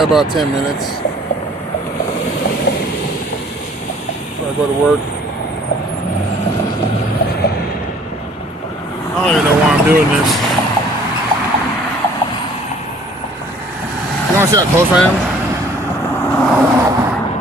Got about 10 minutes before I go to work. I don't even know why I'm doing this. You want to see how close I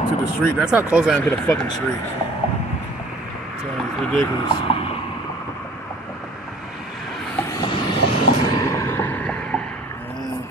am to the street? That's how close I am to the fucking street. It's ridiculous.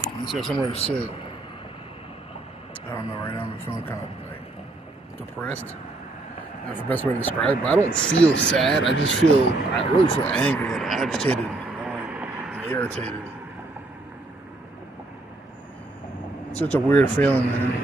At least I have somewhere to sit. I don't know, right now I'm feeling kind of like depressed. That's the best way to describe it. But I don't feel sad. I really feel angry and agitated and irritated. It's such a weird feeling, man.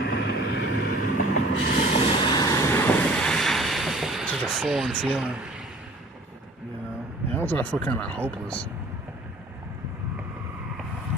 It's such a foreign feeling. You know? And also I feel kind of hopeless.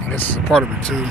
I guess it's a part of it too.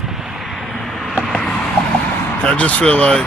I just feel like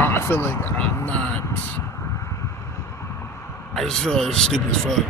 I feel like I'm not. I just feel like it's stupid as fuck.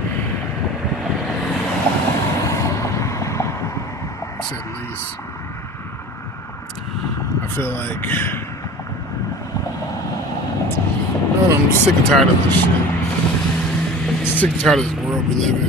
To say the least. I feel like I'm sick and tired of this shit. I'm sick and tired of this world we live in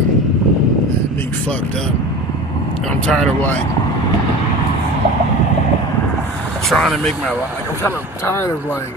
and being fucked up. And I'm tired of like trying to make my life. I'm tired of like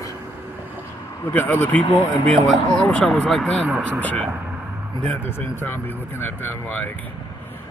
looking at other people and being like, oh, I wish I was like them or some shit. And then at the same time be looking at them like,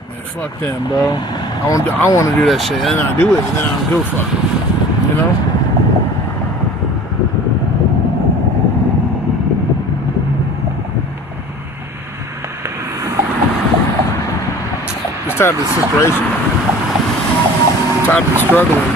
man, fuck them, bro. I want to do that shit, and then I do it, and then I don't give a fuck. You know? Just tired of this situation. I'm tired of the struggling.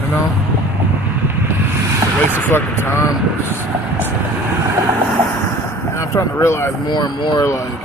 You know? It's a waste of fucking time. And I'm starting to realize more and more, like,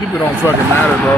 people don't fucking matter, bro.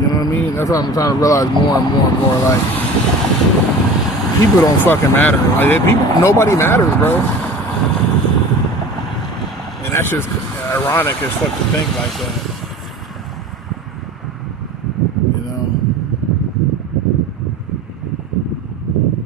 You know what I mean? That's what I'm trying to realize more and more and more. Like, people don't fucking matter. Like, nobody matters, bro. And that's just ironic as fuck to think like that. You know?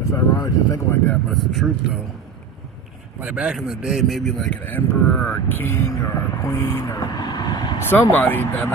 It's ironic to think like that, but it's the truth, though. Like, back in the day, maybe like an emperor or a king or a queen or somebody that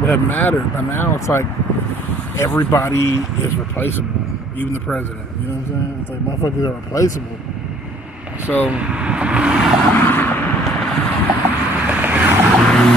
would have mattered. But now it's like everybody is replaceable. Even the president. You know what I'm saying? It's like motherfuckers are replaceable. So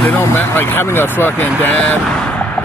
they don't matter. Like having a fucking dad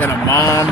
and a mom,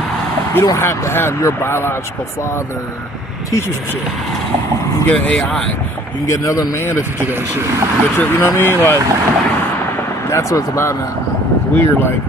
you don't have to have your biological father teach you some shit. You can get an AI. You can get another man to teach you that shit. You know what I mean? Like, that's what it's about now. It's weird, like,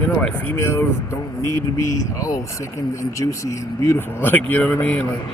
you know, like females don't need to be, thick and juicy and beautiful. Like, you know what I mean? Like,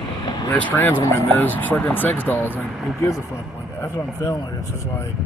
there's trans women, there's fucking sex dolls. Like, who gives a fuck? Like, that's what I'm feeling like. It's just like,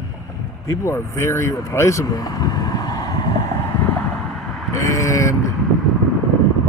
people are very replaceable. And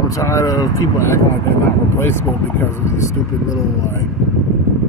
I'm tired of people acting like they're not replaceable because of these stupid little, like,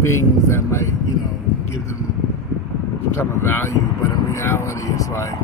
things that might, you know, give them some type of value, but in reality, it's like,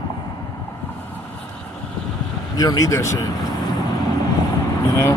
you don't need that shit, you know?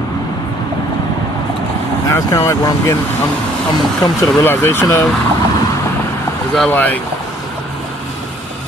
Now it's kind of like where I'm coming to the realization of, is that like,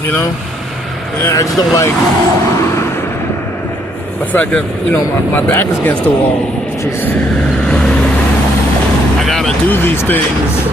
you know, I just don't like the fact that, you know, my back is against the wall. It's just, I gotta do these things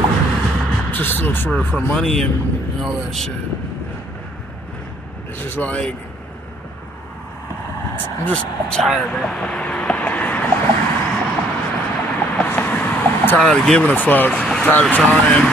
just for money and all that shit. It's just like, I'm just tired, bro. Tired of giving a fuck. Tired of trying.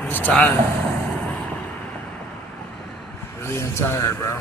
I'm just tired. Really am tired, bro.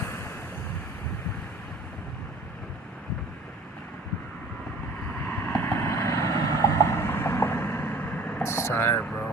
Just tired, bro.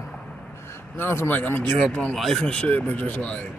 Now I'm like, I'm gonna give up on life and shit, but just like,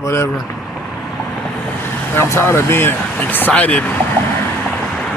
whatever. And I'm tired of being excited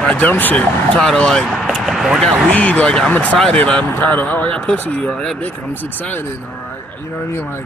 Like dumb shit. I'm tired of like, oh, I got weed. Like I'm excited. I'm tired of, oh, I got pussy or I got dick. I'm just excited. Or you know what I mean? Like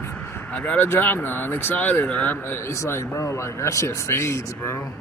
I got a job now. I'm excited. It's like, bro, like that shit fades, bro.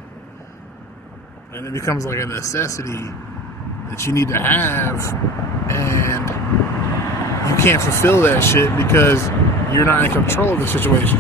And it becomes like a necessity that you need to have, and you can't fulfill that shit because you're not in control of the situation.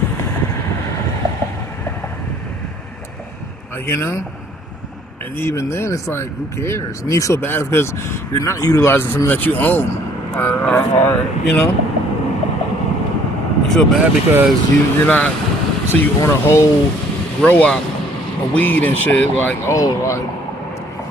Like, you know? And even then, it's like, who cares? And you feel bad because you're not utilizing something that you own. Or you know? You feel bad because you're not, so you own a whole grow up of weed and shit. Like, oh, like,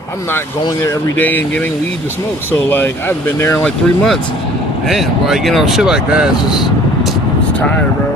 I'm not going there every day and getting weed to smoke. So, like, I haven't been there in like 3 months. Damn, like, you know, shit like that is just, I'm just tired, bro.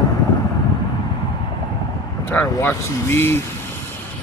I'm tired of watching TV.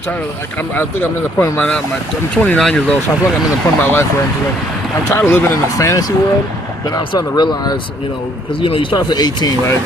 Tired of, like, I think I'm in the point right now. I'm 29 years old, so I feel like I'm in the point of my life where I'm just like, I'm tired of living in a fantasy world. But I'm starting to realize, you know, because you know, you start off at 18, right?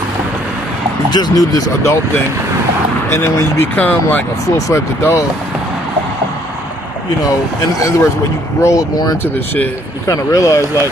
You just knew this adult thing, and then when you become like a full-fledged adult, you know, in other words, when you grow more into this shit, you kind of realize like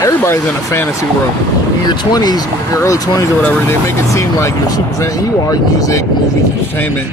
everybody's in a fantasy world. In your 20s, your early 20s or whatever, they make it seem like you're super fan. You are music, movies, entertainment.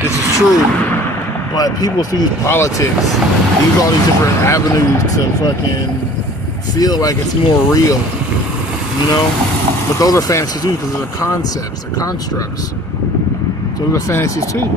This is true, but people still use politics, use all these different avenues to fucking feel like it's more real, you know? But those are fantasies too, because they're concepts, they're constructs. So those are fantasies too.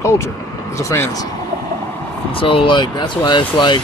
Culture is a fantasy. And so, like, that's why it's like,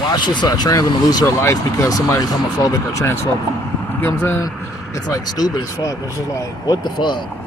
why should a trans woman lose her life because somebody's homophobic or transphobic? You know what I'm saying? It's like stupid as fuck. It's just like, what the fuck?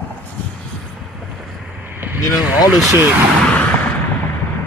You know, all this shit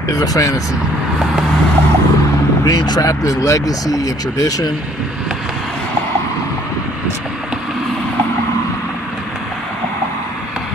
is a fantasy. Being trapped in legacy and tradition.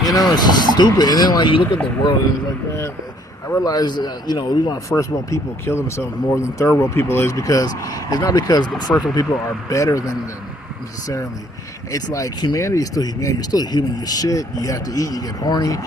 You know, it's just stupid. And then, like, you look at the world and it's like, man, I realize that, you know, we want first world people kill themselves more than third world people is because it's not because the first world people are better than them necessarily. It's like humanity is still humanity. You're still human. You shit. You have to eat. You get horny.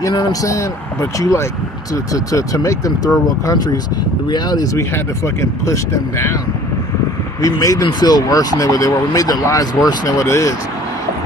You know what I'm saying? But you like to make them third world countries. The reality is we had to fucking push them down. We made them feel worse than what they were. We made their lives worse than what it is.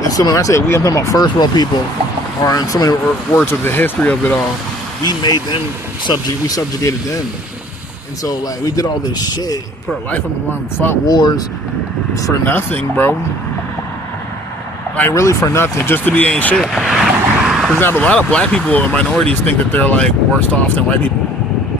And so when I say we, I'm talking about first world people, or in so many words of the history of it all, we made them we subjugated them. And so like we did all this shit, put our life on the line, fought wars for nothing, bro. Like really for nothing, just to be ain't shit. For example, a lot of black people and minorities think that they're like worse off than white people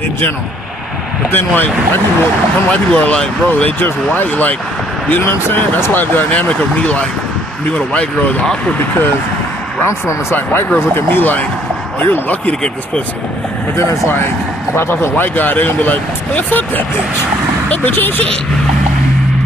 in general. But then like some white people are like, bro, they just white. Like, you know what I'm saying? That's why the dynamic of me like me with a white girl is awkward because where I'm from, it's like white girls look at me like, oh, you're lucky to get this pussy. But then it's like, if I talk to a white guy, they're gonna be like, man, fuck that bitch. That bitch ain't shit.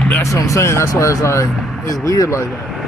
That's what I'm saying. That's why it's like, it's weird like that.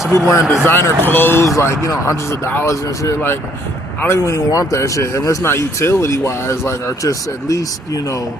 Some people wearing designer clothes, like, you know, hundreds of dollars and shit. Like, I don't even want that shit. If it's not utility-wise, like, or just at least, you know,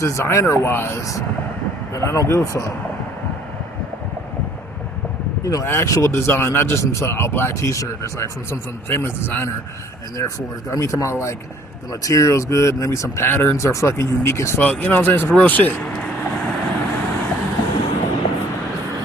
designer-wise, then I don't give a fuck. You know, actual design, not just a black t-shirt that's like from some famous designer, and therefore, I mean, talking about like the material's good, maybe some patterns are fucking unique as fuck. You know what I'm saying? Some real shit.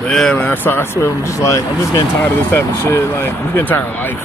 But yeah, man, that's what I'm just like, I'm just getting tired of this type of shit. Like, I'm just getting tired of life.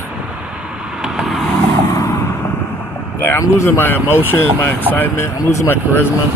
Like, I'm losing my emotion, my excitement. I'm losing my charisma.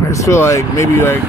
I just feel like maybe like,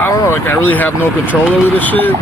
I don't know, like I really have no control over this shit.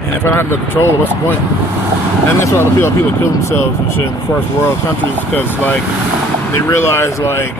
And if I don't have no control, what's the point? And that's why I feel like people kill themselves and shit in first world countries because like, they realize like,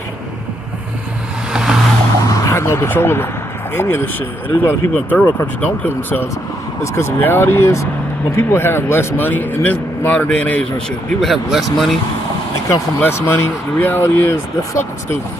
I have no control over any of this shit. And the reason why the people in third world countries don't kill themselves is because the reality is when people have less money in this modern day and age and shit, people have less money, they come from less money. The reality is they're fucking stupid.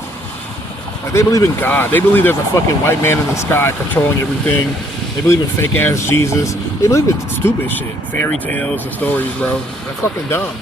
Like they believe in God. They believe there's a fucking white man in the sky controlling everything. They believe in fake ass Jesus. They believe in stupid shit, fairy tales and stories, bro. They're fucking dumb.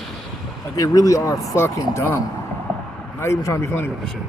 Like they really are fucking dumb. I'm not even trying to be funny with this shit.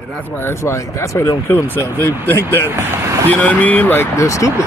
And that's why it's like, that's why they don't kill themselves. They think that, you know what I mean? Like, they're stupid.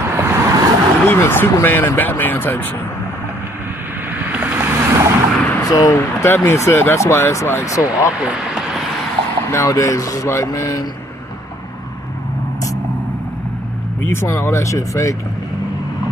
believe in Superman and Batman type shit. So with that being said, that's why it's like so awkward nowadays. It's just like, man, when you find out all that shit fake, you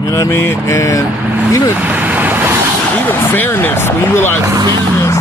know what I mean? And even fairness, when you realize fairness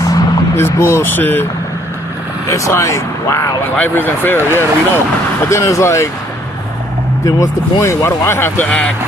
is bullshit, it's like, wow, like life isn't fair. Yeah, we know. But then it's like, then what's the point? Why do I have to act?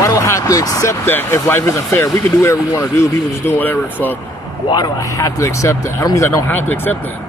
Why do I have to accept that if life isn't fair? We can do whatever we want to do. People just doing whatever the fuck. Why do I have to accept that? I don't mean I don't have to accept that.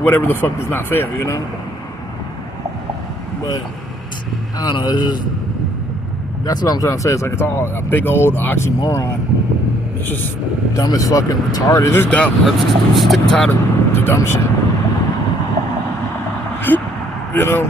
Whatever the fuck is not fair, you know? But, I don't know. It's just, that's what I'm trying to say. It's like it's all a big old oxymoron. It's just dumb as fucking retarded. It's just dumb. I'm just sick and tired of the dumb shit. You know?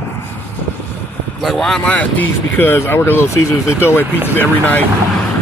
Like, why am I at these? Because I work at Little Caesars. They throw away pizzas every night.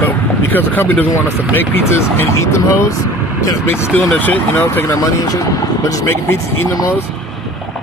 But because the company doesn't want us to make pizzas and eat them hoes, because it's basically stealing their shit, you know, taking their money and shit. They're just making pizzas and eating them hoes.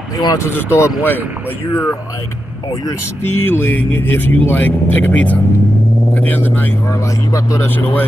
They want us to just throw them away. But you're like, oh, you're stealing if you, like, take a pizza at the end of the night. Or, like, you about to throw that shit away.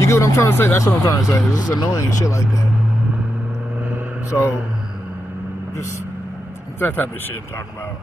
You get what I'm trying to say? That's what I'm trying to say. This is annoying shit like that. So, just, it's that type of shit I'm talking about.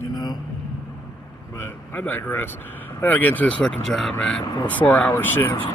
You know? But I digress. I gotta get into this fucking job, man. For a 4-hour shift.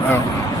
I don't know.